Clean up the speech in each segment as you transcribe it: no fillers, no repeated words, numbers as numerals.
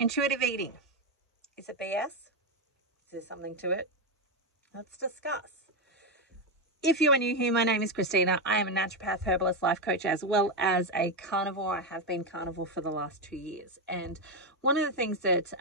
Intuitive eating. Is it BS? Is there something to it? Let's discuss. If you are new here, my name is Christina. I am a naturopath, herbalist, life coach, as well as a carnivore. I have been carnivore for the last 2 years. And one of the things that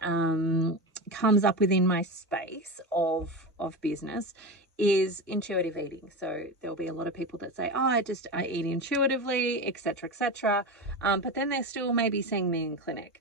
comes up within my space of business is intuitive eating. So there'll be a lot of people that say, I eat intuitively, etc., etc. But then they're still maybe seeing me in clinic.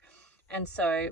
And so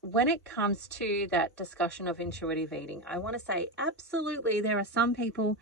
when it comes to that discussion of intuitive eating, I want to say absolutely there are some people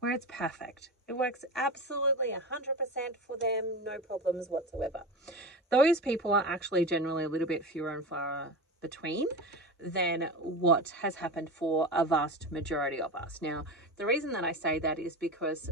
where it's perfect. It works absolutely 100% for them, no problems whatsoever. Those people are actually generally a little bit fewer and far between than what has happened for a vast majority of us. Now, the reason that I say that is because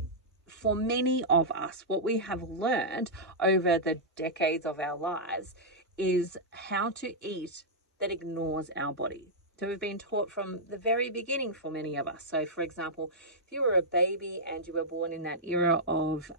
for many of us, what we have learned over the decades of our lives is how to eat that ignores our body. So we've been taught from the very beginning for many of us. So for example, if you were a baby and you were born in that era of,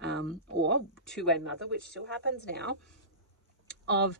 or to a mother, which still happens now, of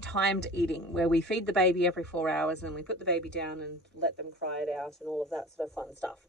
timed eating, where we feed the baby every 4 hours and we put the baby down and let them cry it out and all of that sort of fun stuff.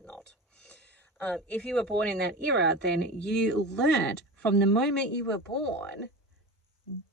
If you were born in that era, then you learned from the moment you were born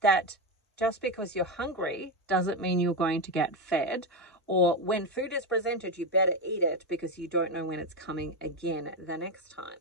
that just because you're hungry doesn't mean you're going to get fed, or when food is presented, you better eat it because you don't know when it's coming again the next time.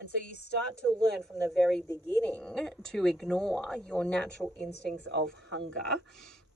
And so you start to learn from the very beginning to ignore your natural instincts of hunger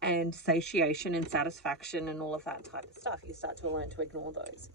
and satiation and satisfaction and all of that type of stuff. You start to learn to ignore those.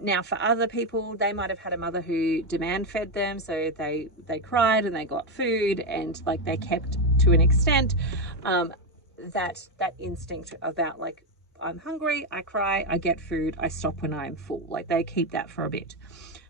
Now, for other people, they might have had a mother who demand fed them, so they cried and they got food, and like they kept to an extent that instinct about like, I'm hungry, I cry, I get food, I stop when I'm full. Like they keep that for a bit.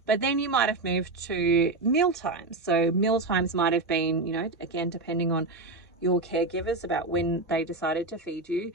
But then you might have moved to meal times. So meal times might have been, again, depending on your caregivers about when they decided to feed you.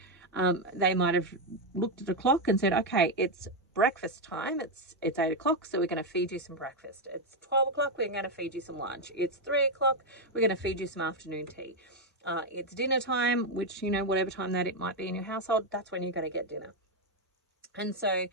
They might have looked at the clock and said, okay, it's breakfast time. It's 8 o'clock, so we're going to feed you some breakfast. It's 12 o'clock, we're going to feed you some lunch. It's 3 o'clock, we're going to feed you some afternoon tea. It's dinner time, which, whatever time that it might be in your household, that's when you're going to get dinner. And so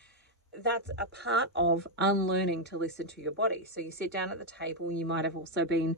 that's a part of unlearning to listen to your body. So you sit down at the table, you might have also been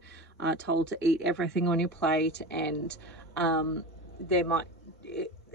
told to eat everything on your plate, and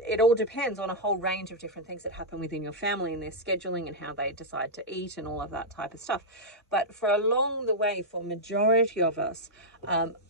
it all depends on a whole range of different things that happen within your family and their scheduling and how they decide to eat and all of that type of stuff. But for along the way, for majority of us,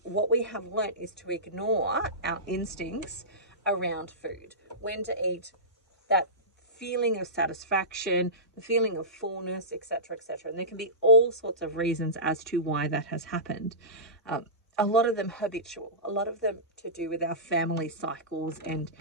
what we have learnt is to ignore our instincts around food, when to eat, that feeling of satisfaction, the feeling of fullness, etc., etc. And there can be all sorts of reasons as to why that has happened. A lot of them habitual, a lot of them to do with our family cycles and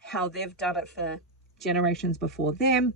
how they've done it for generations before them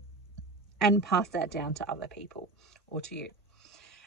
and pass that down to other people or to you.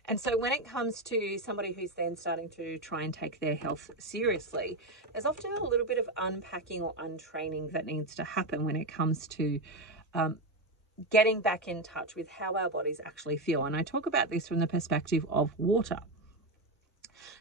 And so when it comes to somebody who's then starting to try and take their health seriously, there's often a little bit of unpacking or untraining that needs to happen when it comes to getting back in touch with how our bodies actually feel. And I talk about this from the perspective of water.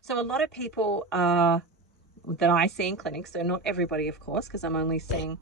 So a lot of people that I see in clinic, so not everybody, of course, because I'm only seeing,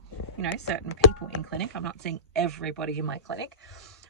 certain people in clinic. I'm not seeing everybody in my clinic.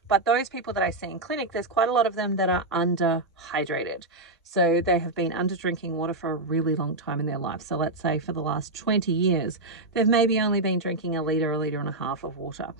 But those people that I see in clinic, there's quite a lot of them that are underhydrated. So they have been under drinking water for a really long time in their life. So let's say for the last 20 years, they've maybe only been drinking a litre and a half of water,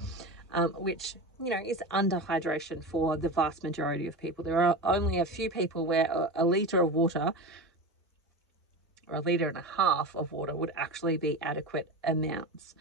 which, is underhydration for the vast majority of people. There are only a few people where a litre of water or a litre and a half of water would actually be adequate amounts.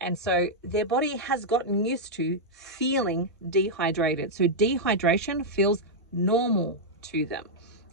And so their body has gotten used to feeling dehydrated. So dehydration feels normal to them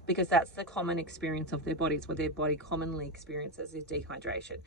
because that's the common experience of their bodies. What their body commonly experiences is dehydration.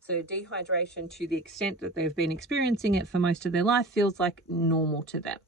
So dehydration, to the extent that they've been experiencing it for most of their life, feels like normal to them.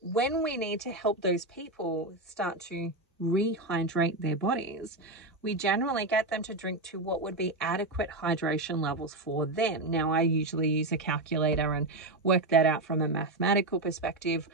When we need to help those people start to rehydrate their bodies, we generally get them to drink to what would be adequate hydration levels for them. Now, I usually use a calculator and work that out from a mathematical perspective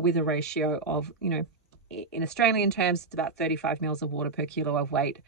with a ratio of, in Australian terms, it's about 35 mils of water per kilo of weight,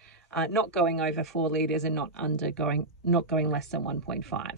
not going over 4 litres and not going less than 1.5.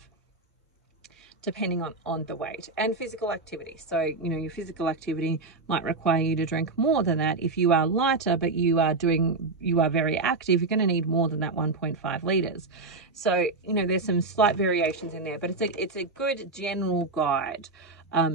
depending on the weight and physical activity. So, you know, your physical activity might require you to drink more than that. If you are lighter, but you are very active, you're going to need more than that 1.5 liters. So, you know, there's some slight variations in there, but it's a good general guide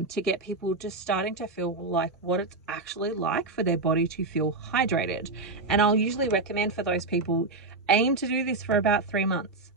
to get people just starting to feel like what it's actually like for their body to feel hydrated. And I'll usually recommend for those people, aim to do this for about 3 months.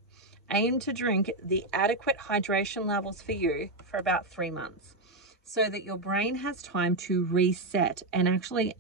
Aim to drink the adequate hydration levels for you for about 3 months so that your brain has time to reset and actually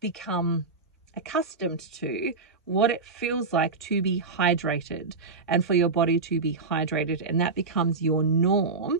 become accustomed to what it feels like to be hydrated and for your body to be hydrated, and that becomes your norm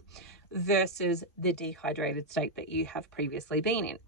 versus the dehydrated state that you have previously been in.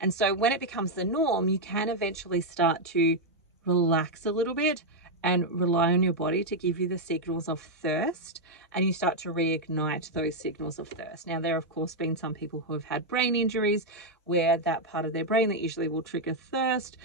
And so when it becomes the norm, you can eventually start to relax a little bit and rely on your body to give you the signals of thirst, and you start to reignite those signals of thirst. Now, there have, of course, been some people who have had brain injuries where that part of their brain that usually will trigger thirst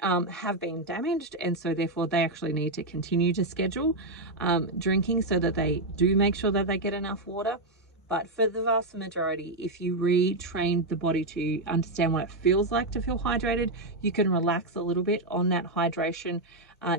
have been damaged, and so therefore they actually need to continue to schedule drinking so that they do make sure that they get enough water. But for the vast majority, if you retrain the body to understand what it feels like to feel hydrated, you can relax a little bit on that hydration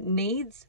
needs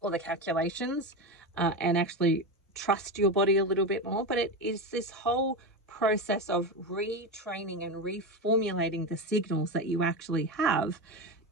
or the calculations and actually trust your body a little bit more. But it is this whole process of retraining and reformulating the signals that you actually have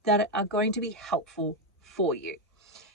that are going to be helpful for you.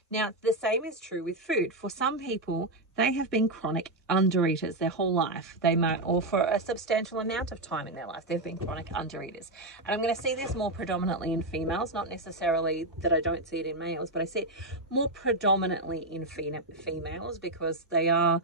Now, the same is true with food. For some people, they have been chronic undereaters their whole life. They might, or for a substantial amount of time in their life, they've been chronic undereaters. And I'm going to see this more predominantly in females, not necessarily that I don't see it in males, but I see it more predominantly in females because they are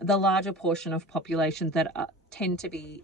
the larger portion of population that tend to be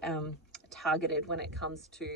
targeted when it comes to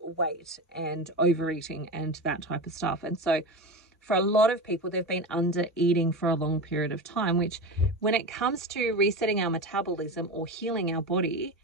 weight and overeating and that type of stuff. And so for a lot of people, they've been under eating for a long period of time, which when it comes to resetting our metabolism or healing our body,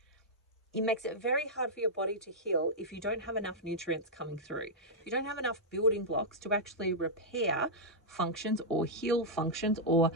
it makes it very hard for your body to heal if you don't have enough nutrients coming through. If you don't have enough building blocks to actually repair functions or heal functions or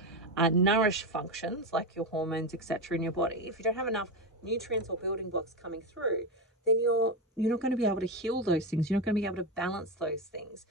nourish functions like your hormones, etc. in your body, if you don't have enough nutrients or building blocks coming through, then you're not going to be able to heal those things. You're not going to be able to balance those things.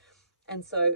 And so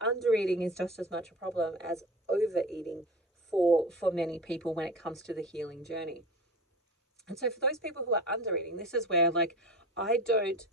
undereating is just as much a problem as overeating for many people when it comes to the healing journey. And so for those people who are undereating, this is where, like, I don't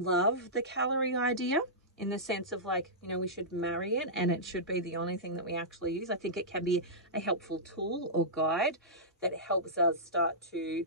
love the calorie idea in the sense of, like, you know, we should marry it and it should be the only thing that we actually use. I think it can be a helpful tool or guide that helps us start to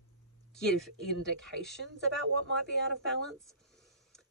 give indications about what might be out of balance.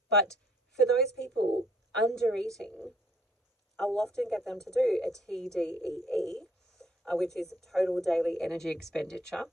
But for those people undereating, I'll often get them to do a TDEE, which is total daily energy expenditure,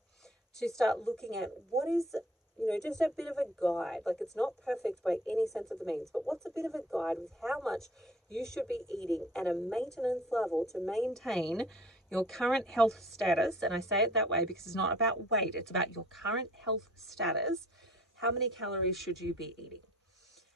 to start looking at what is, you know, just a bit of a guide. Like, it's not perfect by any sense of the means, but what's a bit of a guide with how much you should be eating at a maintenance level to maintain your current health status. And I say it that way because it's not about weight, it's about your current health status. How many calories should you be eating?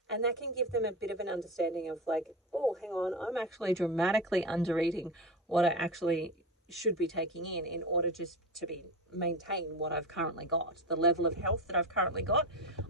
And that can give them a bit of an understanding of, like, oh, hang on, I'm actually dramatically under-eating what I actually should be taking in order just to maintain what I've currently got. The level of health that I've currently got,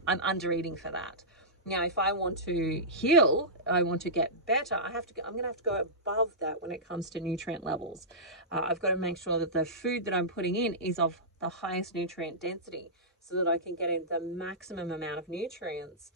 I'm under-eating for that. Now, if I want to heal, I want to get better, I'm going to have to go above that when it comes to nutrient levels. I've got to make sure that the food that I'm putting in is of the highest nutrient density so that I can get in the maximum amount of nutrients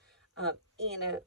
in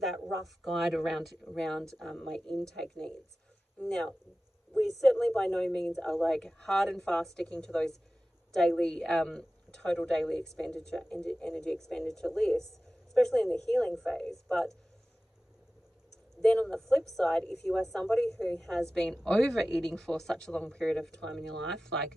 that rough guide around my intake needs. Now, we certainly by no means are like hard and fast sticking to those daily total daily expenditure and energy expenditure lists, especially in the healing phase. But then on the flip side, if you are somebody who has been overeating for such a long period of time in your life, like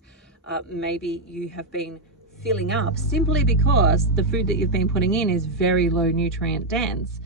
maybe you have been filling up simply because the food that you've been putting in is very low nutrient dense,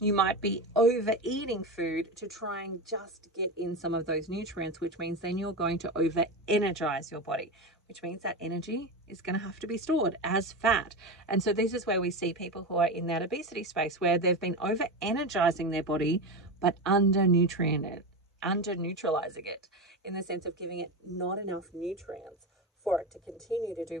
you might be overeating food to try and just get in some of those nutrients, which means then you're going to over-energize your body, which means that energy is going to have to be stored as fat. And so this is where we see people who are in that obesity space where they've been over-energizing their body but under-neutralizing it in the sense of giving it not enough nutrients for it to continue to do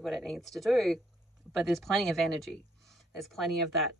what it needs to do. But there's plenty of energy. There's plenty of that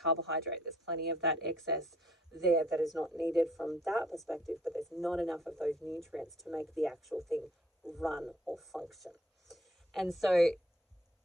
carbohydrate. There's plenty of that excess there that is not needed from that perspective, but there's not enough of those nutrients to make the actual thing run or function. And so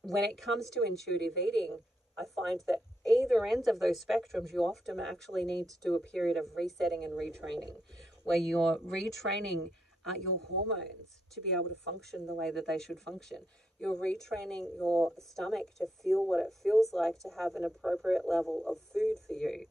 when it comes to intuitive eating, I find that either ends of those spectrums, you often actually need to do a period of resetting and retraining, where you're retraining your hormones to be able to function the way that they should function. You're retraining your stomach to feel what it feels like to have an appropriate level of food for you.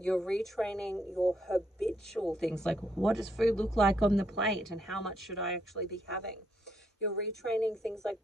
You're retraining your habitual things, like what does food look like on the plate and how much should I actually be having? You're retraining things like,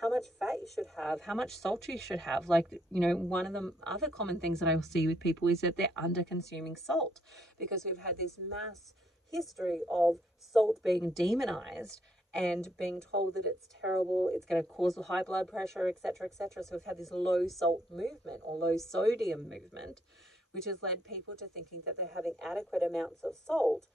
how much fat you should have, how much salt you should have. Like, one of the other common things that I will see with people is that they're under consuming salt, because we've had this mass history of salt being demonized and being told that it's terrible, it's going to cause high blood pressure, etc., etc. So we've had this low salt movement or low sodium movement, which has led people to thinking that they're having adequate amounts of salt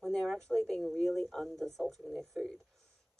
when they're actually being really under-salting their food.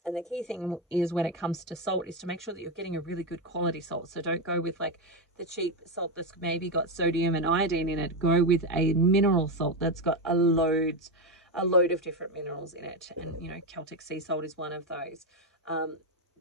And the key thing is, when it comes to salt, is to make sure that you're getting a really good quality salt. So don't go with like the cheap salt that's maybe got sodium and iodine in it. Go with a mineral salt that's got a load of different minerals in it. And, Celtic sea salt is one of those.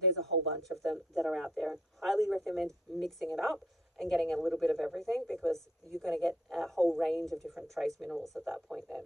There's a whole bunch of them that are out there. Highly recommend mixing it up and getting a little bit of everything, because you're going to get a whole range of different trace minerals at that point then.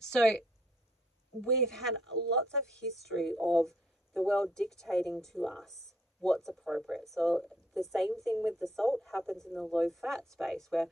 So we've had lots of history of the world dictating to us what's appropriate. So the same thing with the salt happens in the low fat space, where,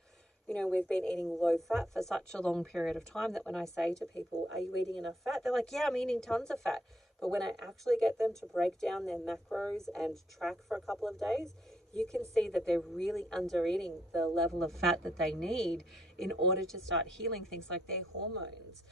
we've been eating low fat for such a long period of time that when I say to people, are you eating enough fat? They're like, yeah, I'm eating tons of fat. But when I actually get them to break down their macros and track for a couple of days, you can see that they're really under eating the level of fat that they need in order to start healing things like their hormones,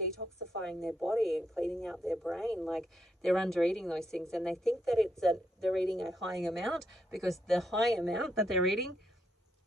detoxifying their body and cleaning out their brain. Like, they're under eating those things, and they think that they're eating a high amount, because the high amount that they're eating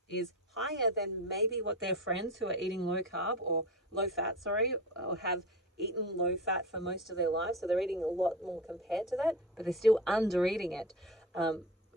is higher than maybe what their friends who are eating low carb or low fat, or have eaten low fat for most of their lives. So they're eating a lot more compared to that, but they're still under eating it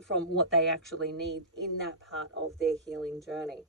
from what they actually need in that part of their healing journey.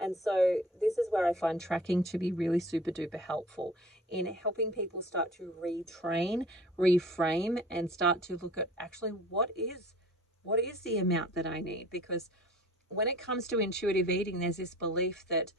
And so this is where I find tracking to be really super duper helpful in helping people start to retrain, reframe, and start to look at actually what is the amount that I need. Because when it comes to intuitive eating, there's this belief that,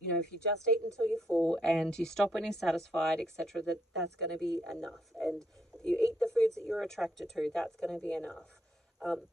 if you just eat until you're full and you stop when you're satisfied, etc., that's going to be enough. And if you eat the foods that you're attracted to, that's going to be enough.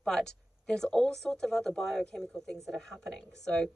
But there's all sorts of other biochemical things that are happening. So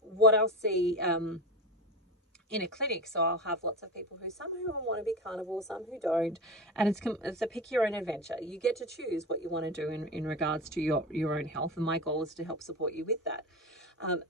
what I'll see in a clinic, so I'll have lots of people some who want to be carnivore, some who don't, and it's a pick your own adventure. You get to choose what you want to do in regards to your own health, and my goal is to help support you with that.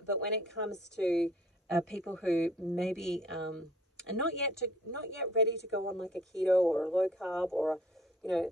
But when it comes to people who maybe are not yet ready to go on like a keto or a low carb or a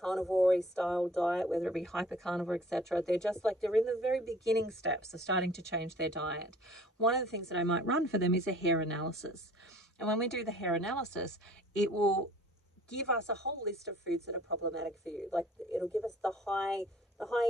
carnivore style diet, whether it be hyper carnivore, etc. They're in the very beginning steps of starting to change their diet. One of the things that I might run for them is a hair analysis. And when we do the hair analysis, it will give us a whole list of foods that are problematic for you. Like, it'll give us the high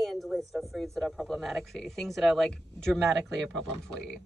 end list of foods that are problematic for you, things that are like dramatically a problem for you.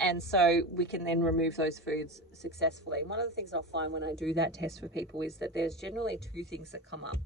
And so we can then remove those foods successfully. One of the things I'll find when I do that test for people is that there's generally two things that come up.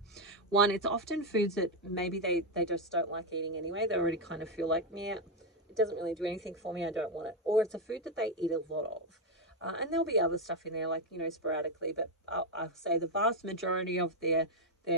One, it's often foods that maybe they just don't like eating anyway. They already kind of feel like, yeah, it doesn't really do anything for me, I don't want it. Or it's a food that they eat a lot of. And there'll be other stuff in there, like, sporadically, but I'll say the vast majority of their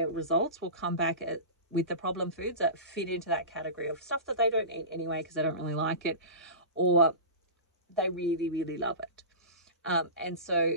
results will come back with the problem foods that fit into that category of stuff that they don't eat anyway because they don't really like it, or they really, really love it. And so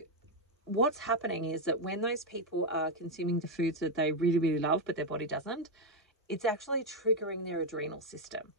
what's happening is that when those people are consuming the foods that they really, really love, but their body doesn't, it's actually triggering their adrenal system.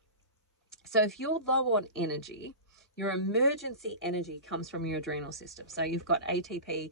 So if you're low on energy, your emergency energy comes from your adrenal system. So you've got ATP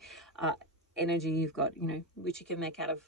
energy, you've got, which you can make out of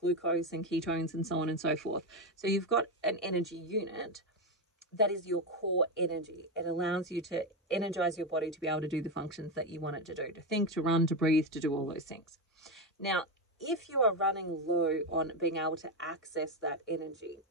glucose and ketones and so on and so forth. So you've got an energy unit that is your core energy. It allows you to energize your body to be able to do the functions that you want it to do, to think, to run, to breathe, to do all those things. Now, if you are running low on being able to access that energy,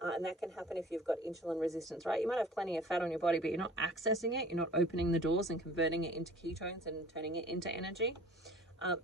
and that can happen if you've got insulin resistance, right? You might have plenty of fat on your body, but you're not accessing it. You're not opening the doors and converting it into ketones and turning it into energy.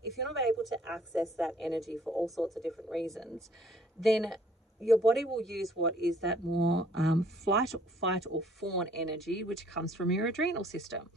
If you're not able to access that energy for all sorts of different reasons, then your body will use what is that more flight, fight, or fawn energy, which comes from your adrenal system.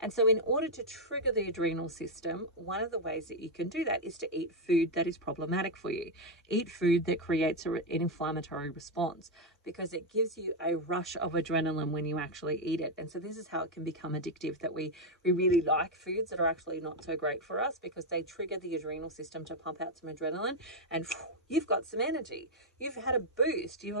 And so in order to trigger the adrenal system, one of the ways that you can do that is to eat food that is problematic for you. Eat food that creates an inflammatory response, because it gives you a rush of adrenaline when you actually eat it. And so this is how it can become addictive, that we really like foods that are actually not so great for us, because they trigger the adrenal system to pump out some adrenaline, and you've got some energy. You've had a boost. You're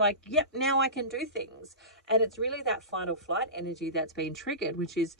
like, yep, now I can do things. And it's really that fight or flight energy that's been triggered, which is,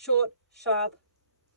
short, sharp,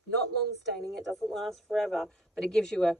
not long staining. It doesn't last forever, but it gives you a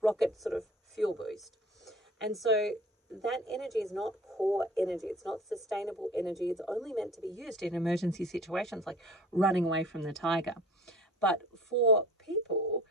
rocket sort of fuel boost. And so that energy is not core energy. It's not sustainable energy. It's only meant to be used in emergency situations like running away from the tiger. But for people,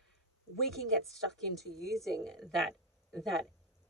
we can get stuck into using that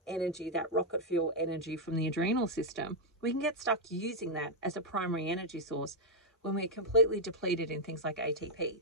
energy, that rocket fuel energy from the adrenal system. We can get stuck using that as a primary energy source when we're completely depleted in things like ATP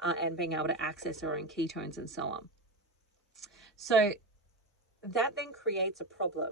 and being able to access our own ketones and so on. So that then creates a problem,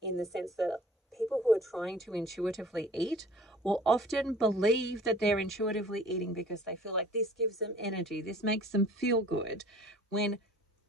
in the sense that people who are trying to intuitively eat will often believe that they're intuitively eating because they feel like this gives them energy, this makes them feel good. When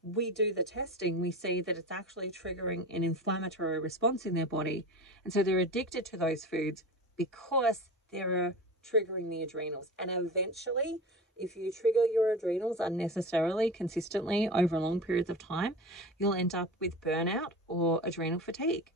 we do the testing, we see that it's actually triggering an inflammatory response in their body. And so they're addicted to those foods because they're triggering the adrenals. And eventually, if you trigger your adrenals unnecessarily, consistently over long periods of time, you'll end up with burnout or adrenal fatigue.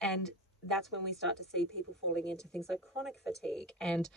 And that's when we start to see people falling into things like chronic fatigue and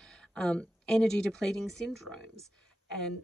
energy depleting syndromes. And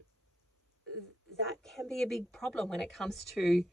that can be a big problem when it comes to,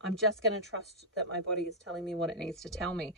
I'm just going to trust that my body is telling me what it needs to tell me.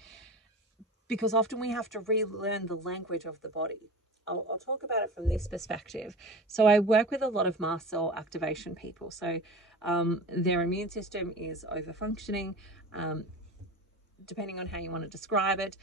Because often we have to relearn the language of the body. I'll talk about it from this perspective. So I work with a lot of mast cell activation people. So their immune system is over-functioning, depending on how you want to describe it.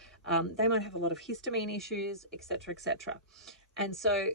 They might have a lot of histamine issues, etc., etc. And so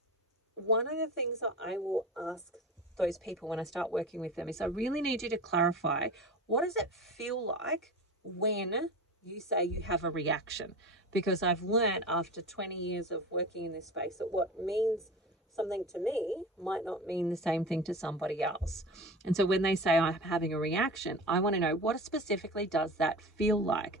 one of the things that I will ask those people when I start working with them is, I really need you to clarify, what does it feel like when you say you have a reaction? Because I've learned after 20 years of working in this space that what means something to me might not mean the same thing to somebody else. And so when they say I'm having a reaction, I want to know, what specifically does that feel like?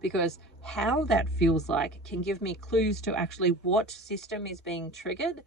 Because how that feels like can give me clues to actually what system is being triggered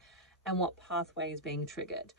and what pathway is being triggered.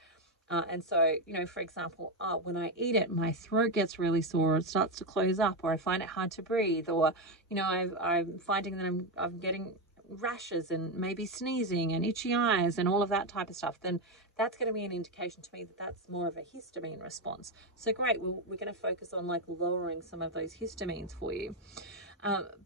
And so, for example, when I eat it, my throat gets really sore, it starts to close up, or I find it hard to breathe, or, I'm finding that I'm getting rashes and maybe sneezing and itchy eyes and all of that type of stuff, then that's going to be an indication to me that that's more of a histamine response. So great, we're going to focus on lowering some of those histamines for you.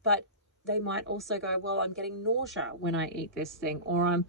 But they might also go, well, I'm getting nausea when I eat this thing, or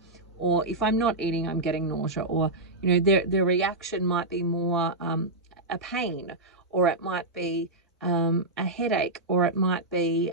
if I'm not eating, I'm getting nausea, or, their reaction might be more a pain, or it might be a headache, or it might be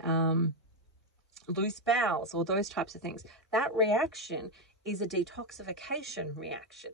loose bowels, or those types of things. That reaction is a detoxification reaction.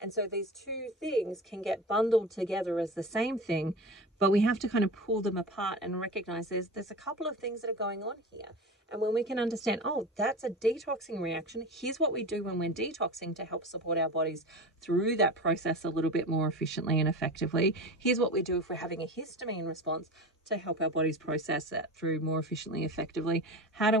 And so these two things can get bundled together as the same thing, but we have to kind of pull them apart and recognize there's a couple of things that are going on here. And when we can understand, oh, that's a detoxing reaction, here's what we do when we're detoxing to help support our bodies through that process a little bit more efficiently and effectively. Here's what we do if we're having a histamine response to help our bodies process that through more efficiently, effectively. How do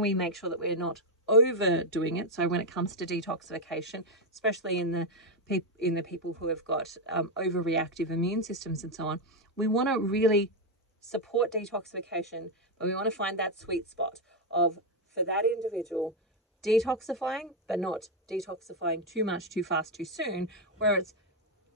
we make sure that we're not overdoing it? So when it comes to detoxification, especially in the people who have got overreactive immune systems and so on, we want to really support detoxification, but we want to find that sweet spot of, for that individual, detoxifying, but not detoxifying too much, too fast, too soon, where it's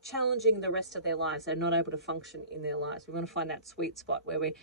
challenging the rest of their lives. They're not able to function in their lives. We want to find that sweet spot where we're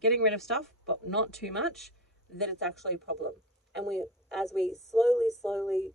getting rid of stuff, but not too much, that it's actually a problem. And as we slowly,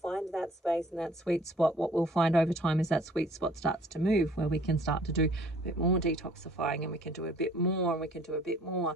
find that space and that sweet spot, what we'll find over time is that sweet spot starts to move, where we can start to do a bit more detoxifying, and we can do a bit more, and we can do a bit more,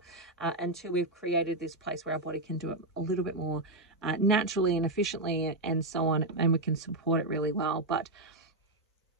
until we've created this place where our body can do it a little bit more naturally and efficiently, and so on, and we can support it really well. But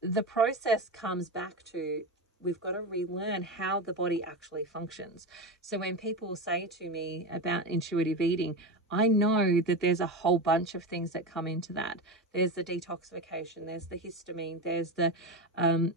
the process comes back to, we've got to relearn how the body actually functions. So when people say to me about intuitive eating, I know that there's a whole bunch of things that come into that. There's the detoxification, there's the histamine, there's the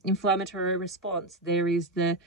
inflammatory response, there is the,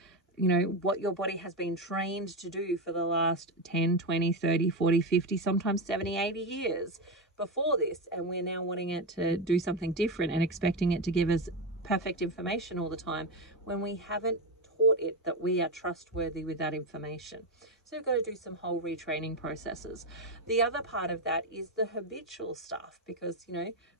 what your body has been trained to do for the last 10, 20, 30, 40, 50, sometimes 70, 80 years before this. And we're now wanting it to do something different and expecting it to give us perfect information all the time, when we haven't taught it that we are trustworthy with that information. So we've got to do some whole retraining processes. The other part of that is the habitual stuff, because,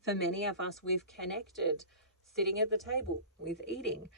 for many of us, we've connected sitting at the table with eating.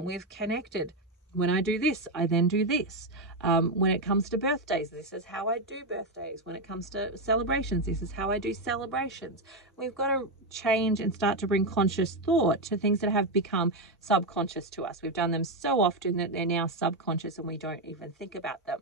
We've connected, when I do this, I then do this. When it comes to birthdays, this is how I do birthdays. When it comes to celebrations, this is how I do celebrations. We've got to change and start to bring conscious thought to things that have become subconscious to us. We've done them so often that they're now subconscious and we don't even think about them.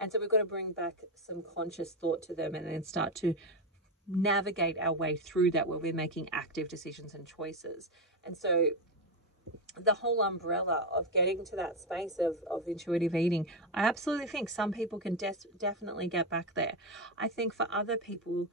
And so we've got to bring back some conscious thought to them, and then start to navigate our way through that, where we're making active decisions and choices. And so the whole umbrella of getting to that space of intuitive eating, I absolutely think some people can definitely get back there. I think for other people,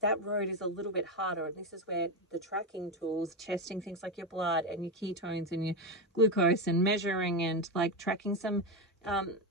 that road is a little bit harder, and this is where the tracking tools, testing things like your blood and your ketones and your glucose, and measuring and tracking some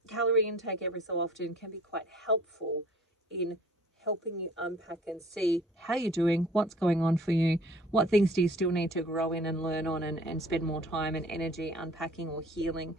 calorie intake every so often, can be quite helpful in helping you unpack and see how you're doing, what's going on for you, what things do you still need to grow in and learn on, and spend more time and energy unpacking or healing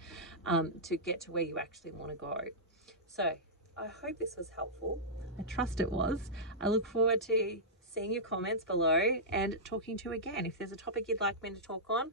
to get to where you actually want to go. So I hope this was helpful. I trust it was. I look forward to seeing your comments below and talking to you again. If there's a topic you'd like me to talk on,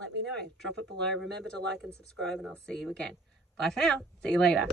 let me know. Drop it below. Remember to like and subscribe, and I'll see you again. Bye for now. See you later.